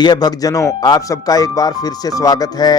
प्रिय भक्तजनों, आप सबका एक बार फिर से स्वागत है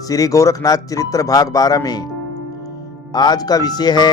श्री गोरखनाथ चरित्र भाग 12 में। आज का विषय है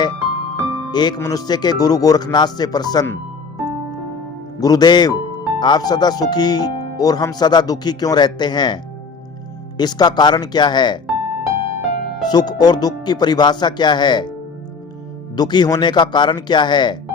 एक मनुष्य के गुरु गोरखनाथ से प्रसन्न। गुरुदेव, आप सदा सुखी और हम सदा दुखी क्यों रहते हैं? इसका कारण क्या है? सुख और दुख की परिभाषा क्या है? दुखी होने का कारण क्या है?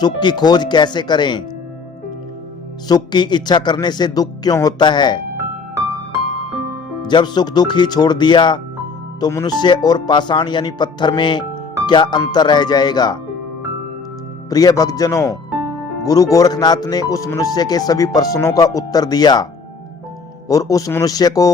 सुख की खोज कैसे करें? सुख की इच्छा करने से दुख क्यों होता है? जब सुख दुख ही छोड़ दिया तो मनुष्य और पाषाण यानी पत्थर में क्या अंतर रह जाएगा? प्रिय भक्तजनों, गुरु गोरखनाथ ने उस मनुष्य के सभी प्रश्नों का उत्तर दिया और उस मनुष्य को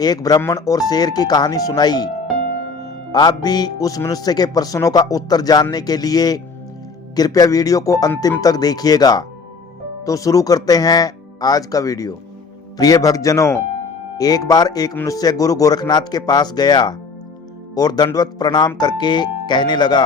एक ब्राह्मण और शेर की कहानी सुनाई। आप भी उस मनुष्य के प्रश्नों का उत्तर जानने के लिए कृपया वीडियो को अंतिम तक देखिएगा। तो शुरू करते हैं आज का वीडियो। प्रिय भक्तजनों, एक बार एक मनुष्य गुरु गोरखनाथ के पास गया और दंडवत प्रणाम करके कहने लगा,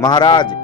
महाराज,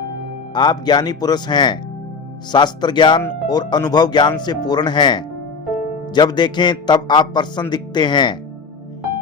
आप ज्ञानी पुरुष हैं, शास्त्र ज्ञान और अनुभव ज्ञान से पूर्ण हैं। जब देखें तब आप प्रसन्न दिखते हैं।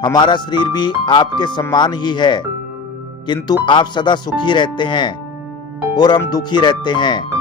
हमारा शरीर भी आपके समान ही है, किंतु आप सदा सुखी रहते हैं और हम दुखी रहते हैं।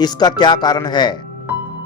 इसका क्या कारण है?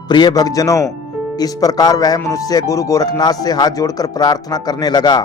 प्रिय भक्तजनों, इस प्रकार वह मनुष्य गुरु गोरखनाथ से हाथ जोड़कर प्रार्थना करने लगा,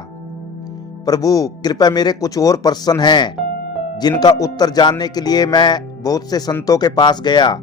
प्रभु, कृपया मेरे कुछ और प्रश्न हैं जिनका उत्तर जानने के लिए मैं बहुत से संतों के पास गया,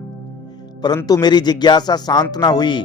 परंतु मेरी जिज्ञासा शांत न हुई।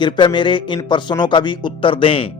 कृपया मेरे इन प्रश्नों का भी उत्तर दें।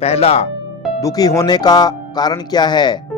पहला, दुखी होने का कारण क्या है?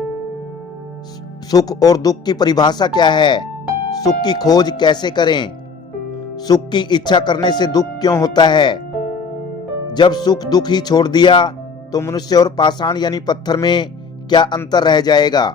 सुख और दुख की परिभाषा क्या है? सुख की खोज कैसे करें? सुख की इच्छा करने से दुख क्यों होता है? जब सुख दुख ही छोड़ दिया तो मनुष्य और पाषाण यानी पत्थर में क्या अंतर रह जाएगा?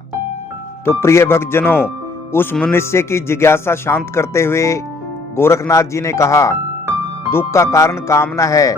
तो प्रिय भक्तजनों, उस मनुष्य की जिज्ञासा शांत करते हुए गोरखनाथ जी ने कहा, दुख का कारण कामना है।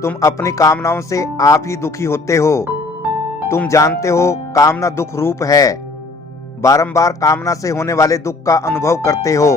तुम अपनी कामनाओं से आप ही दुखी होते हो। तुम जानते हो कामना दुख रूप है। बारंबार कामना से होने वाले दुख का अनुभव करते हो,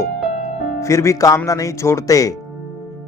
फिर भी कामना नहीं छोड़ते,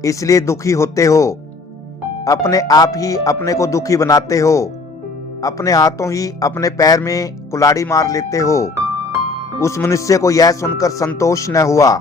इसलिए दुखी होते हो। अपने आप ही अपने को दुखी बनाते हो। अपने हाथों ही अपने पैर में कुल्हाड़ी मार लेते हो। उस मनुष्य को यह सुनकर संतोष न हुआ।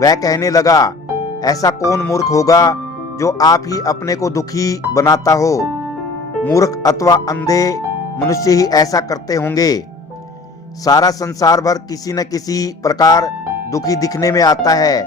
वह कहने लगा, ऐसा कौन मूर्ख होगा जो आप ही अपने को दुखी बनाता हो? मूर्ख अथवा अंधे मनुष्य ही ऐसा करते होंगे। सारा संसार भर किसी न किसी प्रकार दुखी दिखने में आता है।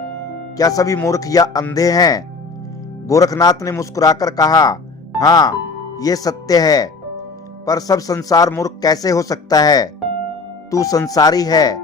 क्या सभी मूर्ख या अंधे हैं? गोरखनाथ ने मुस्कुराकर कहा, हाँ, ये सत्य है, पर सब संसार मूर्ख कैसे हो सकता है? तू संसारी है,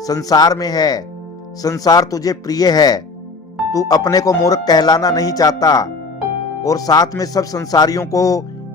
संसार में है, संसार तुझे प्रिय है। तू अपने को मूर्ख कहलाना नहीं चाहता और साथ में सब संसारियों को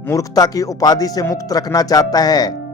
मूर्खता की उपाधि से मुक्त रखना चाहता है।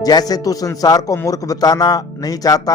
जैसे तू संसार को मूर्ख बताना नहीं चाहता,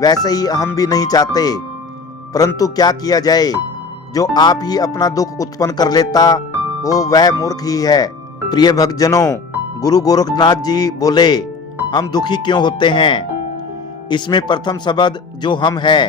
वैसे ही हम भी नहीं चाहते, परंतु क्या किया जाए? जो आप ही अपना दुख उत्पन्न कर लेता हो वह मूर्ख ही है। प्रिय भक्तजनों, गुरु गोरखनाथ जी बोले, हम दुखी क्यों होते हैं? इसमें प्रथम शब्द जो हम है,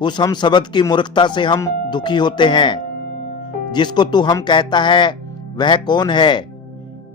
उस हम शब्द की मूर्खता से हम दुखी होते हैं। जिसको तू हम कहता है वह कौन है?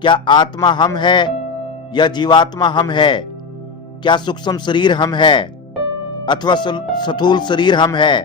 क्या आत्मा हम है या जीवात्मा हम है? क्या सूक्ष्म शरीर हम है अथवा स्थूल शरीर हम है?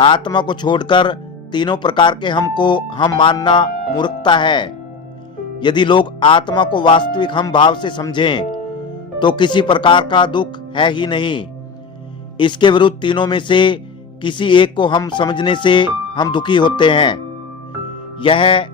आत्मा को छोड़कर तीनों प्रकार के हमको हम मानना मूर्खता है। यदि लोग आत्मा को वास्तविक हम भाव से समझें तो किसी प्रकार का दुख है ही नहीं। इसके विरुद्ध तीनों में से किसी एक को हम समझने से हम दुखी होते हैं। यह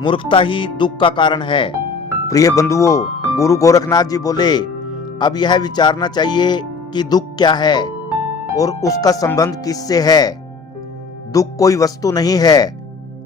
मूर्खता ही दुख का कारण है। प्रिय बंधुओं, गुरु गोरखनाथ जी बोले, अब यह विचारना चाहिए कि दुख क्या है और उसका संबंध किससे है। दुख कोई वस्तु नहीं है,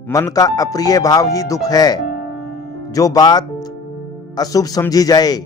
मन का अप्रिय भाव ही दुख है। जो बात अशुभ समझी जाए,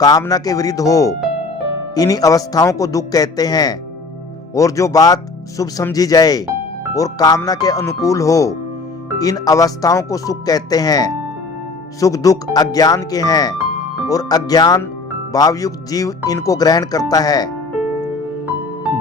कामना के विरुद्ध हो, इन्हीं अवस्थाओं को दुख कहते हैं। और जो बात शुभ समझी जाए और कामना के अनुकूल हो, इन अवस्थाओं को सुख कहते हैं। सुख दुख अज्ञान के हैं और अज्ञान भावयुक्त जीव इनको ग्रहण करता है।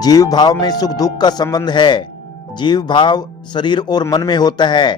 जीव भाव में सुख दुख का संबंध है। जीव भाव शरीर और मन में होता है,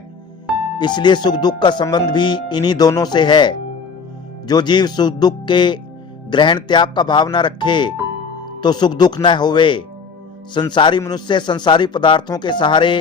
इसलिए सुख दुख का संबंध भी इन्हीं दोनों से है। जो जीव सुख दुख के ग्रहण त्याग का भाव न रखे तो सुख दुख न होवे। संसारी मनुष्य संसारी पदार्थों के सहारे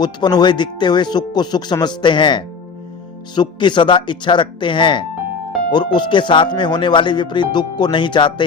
उत्पन्न हुए दिखते हुए सुख को सुख समझते हैं, सुख की सदा इच्छा रखते हैं और उसके साथ में होने वाले विपरीत दुख को नहीं चाहते।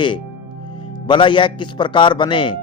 भला यह किस प्रकार बने?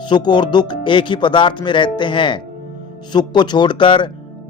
सुख और दुख एक ही पदार्थ में रहते हैं। सुख को छोड़कर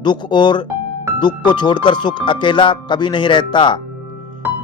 दुख और दुख को छोड़कर सुख अकेला कभी नहीं रहता।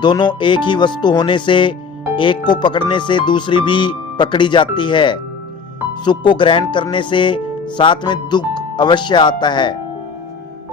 दोनों एक ही वस्तु होने से एक को पकड़ने से दूसरी भी पकड़ी जाती है। सुख को ग्रहण करने से साथ में दुख अवश्य आता है।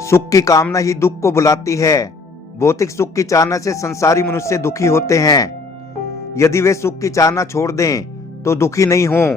सुख की कामना ही दुख को बुलाती है। भौतिक सुख की चाहना से संसारी मनुष्य दुखी होते हैं। यदि वे सुख की चाहना छोड़ दें तो दुखी नहीं हों,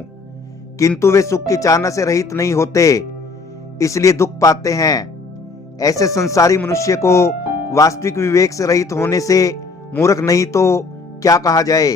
किंतु वे सुख की चाहना से रहित नहीं होते, इसलिए दुख पाते हैं। ऐसे संसारी मनुष्य को वास्तविक विवेक से रहित होने से मूर्ख नहीं तो क्या कहा जाए।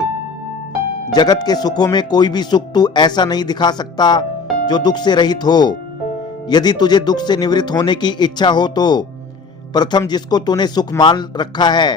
जगत के सुखों में कोई भी सुख तू ऐसा नहीं दिखा सकता जो दुख से रहित हो। यदि तुझे दुख से निवृत्त होने की इच्छा हो तो प्रथम जिसको तूने सुख मान रखा है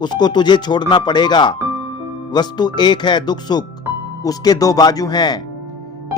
उसको तुझे छोड़ना पड़ेगा। वस्तु एक है दुख सुख, उसके दो बाजू हैं।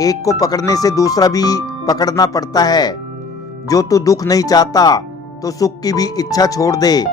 एक को पकड़ने से दूसरा भी पकड़ना पड़ता है। जो तू दुख नहीं चाहता तो सुख की भी इच्छा छोड़ दे,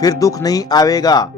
फिर दुख नहीं आवेगा।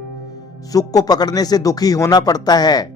सुख को पकड़ने से दुखी होना पड़ता है,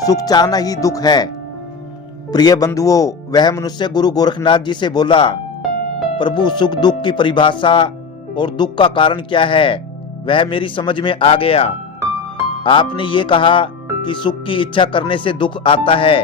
सुख चाहना ही दुख है। प्रिय बंधुओं, वह मनुष्य गुरु गोरखनाथ जी से बोला, प्रभु सुख दुख की परिभाषा और दुख का कारण क्या है वह मेरी समझ में आ गया। आपने ये कहा कि सुख की इच्छा करने से दुख आता है,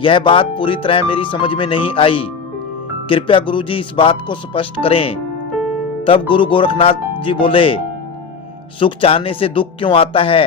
यह बात पूरी तरह मेरी समझ में नहीं आई। कृपया गुरुजी इस बात को स्पष्ट करें। तब गुरु गोरखनाथ जी बोले, सुख चाहने से दुख क्यों आता है,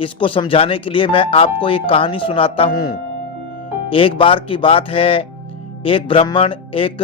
इसको समझाने के लिए मैं आपको एक कहानी सुनाता हूँ। एक बार की बात है, एक ब्राह्मण एक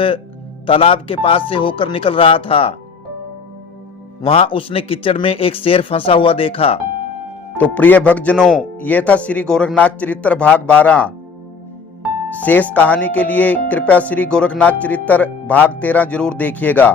तालाब के पास से होकर निकल रहा था। वहां उसने कीचड़ में एक शेर फंसा हुआ देखा। तो प्रिय भक्तजनों, ये था श्री गोरखनाथ चरित्र भाग 12। शेष कहानी के लिए कृपया श्री गोरखनाथ चरित्र भाग 13 जरूर देखिएगा।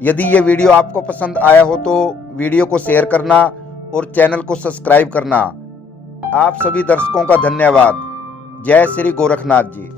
यदि ये वीडियो आपको पसंद आया हो तो वीडियो को शेयर करना और चैनल को सब्सक्राइब करना। आप सभी दर्शकों का धन्यवाद। जय श्री गोरखनाथ जी।